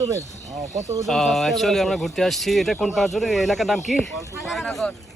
Actually আমরা ঘুরতে আসছি, এটা কোন পাড়ার জন্য? এলাকার নাম কি?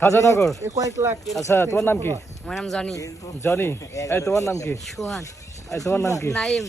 খাজানগর। আচ্ছা, তোমার নাম কি? আমার নাম জনি। জনি। এই তোমার নাম কি? সোহান। এই তোমার নাম কি? নাইম।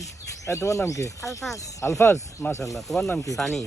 এই তোমার নাম কি? আলফাজ। আলফাজ, মাশাআল্লাহ। তোমার নাম কি? সানি।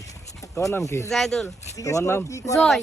তোমার নাম কি? জায়দুল। তোমার নাম? জয়।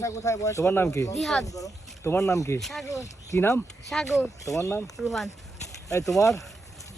তোমার নাম কি? জিহাদ। তোমার নাম কি? সাগর। কি নাম? সাগর। তোমার নাম? রুহান। এই তোমার?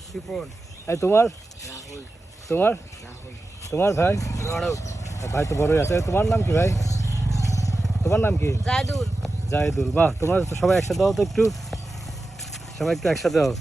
শিপন। এই তোমার? রাহুল। তোমার? রাহুল। তোমার ভাই? রড়ক। ভাই তো বড়ই আছে। তোমার নাম কি ভাই? তোমার নাম কি? জায়দুল। জাহিদুল। বাহ, তোমরা তো সবাই একসাথে দাও তো একটু, সবাই একটু একসাথে দাও।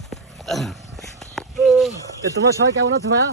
তোমরা সবাই কেমন আছো ভাইয়া?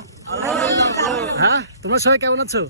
হ্যাঁ, তোমরা সবাই কেমন আছো?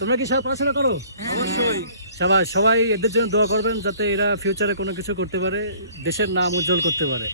তোমরা কি সবাই পড়াশোনা করো? অবশ্যই। সবাই সবাই এদের জন্য দোয়া করবেন যাতে এরা ফিউচারে কোনো কিছু করতে পারে, দেশের নাম উজ্জ্বল করতে পারে।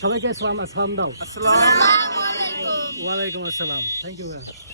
সবাইকে সালাম দাও। আসসালামু আলাইকুম। ওয়ালাইকুম আসসালাম। থ্যাংক ইউ ভাইয়া।